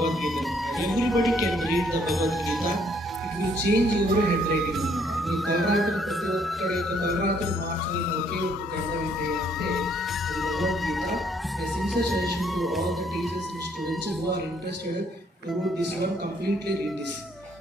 Everybody can read the Bhagavad Gita. It will change your handwriting. మీ తలరాత్రి ప్రతి ఒక్కరి యొక్క తలరాత్రి మార్చలేని ఒకే ఒక గ్రంథం ఏంటి అంటే అది Bhagavad Gita. A sincere suggestion to all the teachers and students who are interested to read this one, completely read this.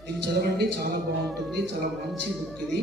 దీన్ని చదవండి, చాలా బాగుంటుంది, చాలా మంచి బుక్ ఇది.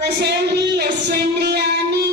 వశేహి యస్యేంద్రియాణి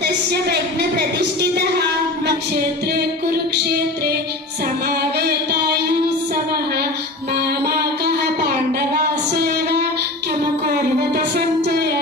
తస్య ప్రజ్ఞ ప్రతిష్ఠితః క్షేత్రే కురుక్షేత్రే సమావేతాయుత్సవః మామాకః పాండవాస్సైవ కిముకుర్వత సంజయ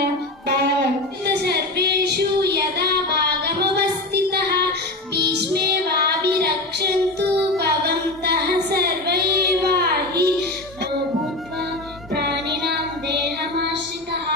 సర్వేషు యదా భాగమవస్థితః భీష్మే వాభిరక్షन्तు భవంతః సర్వైవాహి భూత్వా ప్రాణినాం దేహమాశ్రితః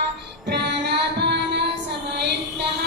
ప్రాణాపాన సమయుక్తః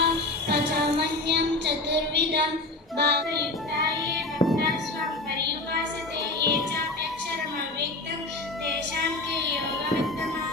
పచమన్యం చతుర్విధం భావయుక్తాయే భక్తాస్వం పరియుపాసతే ఏ చాప్యక్షరమవ్యక్తం తేషాం కే యోగవిత్తమా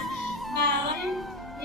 భావం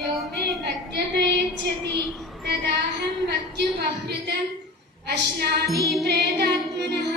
యో మే భక్త్యప్రయచ్చతి తదాహం భక్త్యుపహృతం అశ్నామి ప్రేతాత్మనః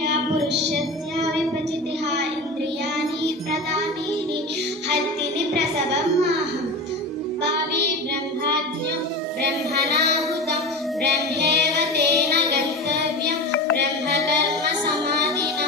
యా పురుషస్య విభజితః ఇంద్రియాణి ప్రధానీని హత్తిని ప్రసవం మాహం భావి బ్రహ్మాజ్ఞం బ్రహ్మణాహుతం బ్రహ్మేవ తేన గంతవ్యం బ్రహ్మకర్మ సమాధిన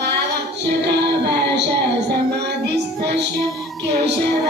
భావం శుకాభాష సమాధిస్తస్య కేశవ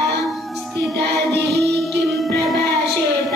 స్థితాదిః కిం ప్రభాషేత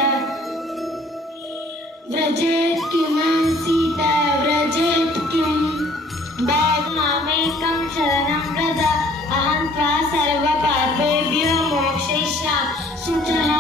వ్రజేత్ కిమాసీత వ్రజేత్ కిం మామేకం శరణం వ్రజ అహం త్వా సర్వ పాపేభ్యో మోక్షయిష్యామి శుచః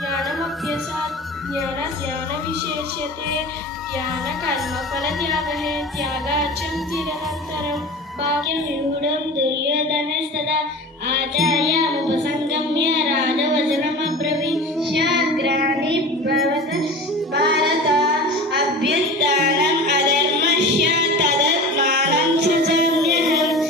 ज्ञानमभ्यसात् ज्ञान विशेष्यते ज्ञान कर्म फल त्यागः त्यागाचं चिरन्तरं वाक्यमिगूढं दुर्योधनस्तदा आचार्यमुपसंगम्य राजवचनमब्रवीत् शाग्राणि भवत भारत अभ्युत्थानम् अधर्मस्य तदात्मानं सृजाम्यहम्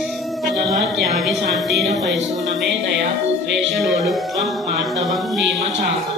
ततः त्यागे शान्तिरपैशूनमे दया उद्वेष लोलुप्त्वं मार्दवं भीम चाकलम्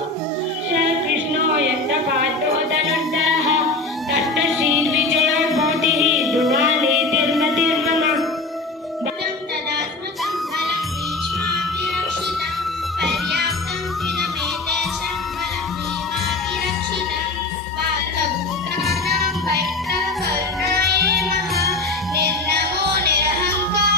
श्रीकृष्णो यत्र पार्थो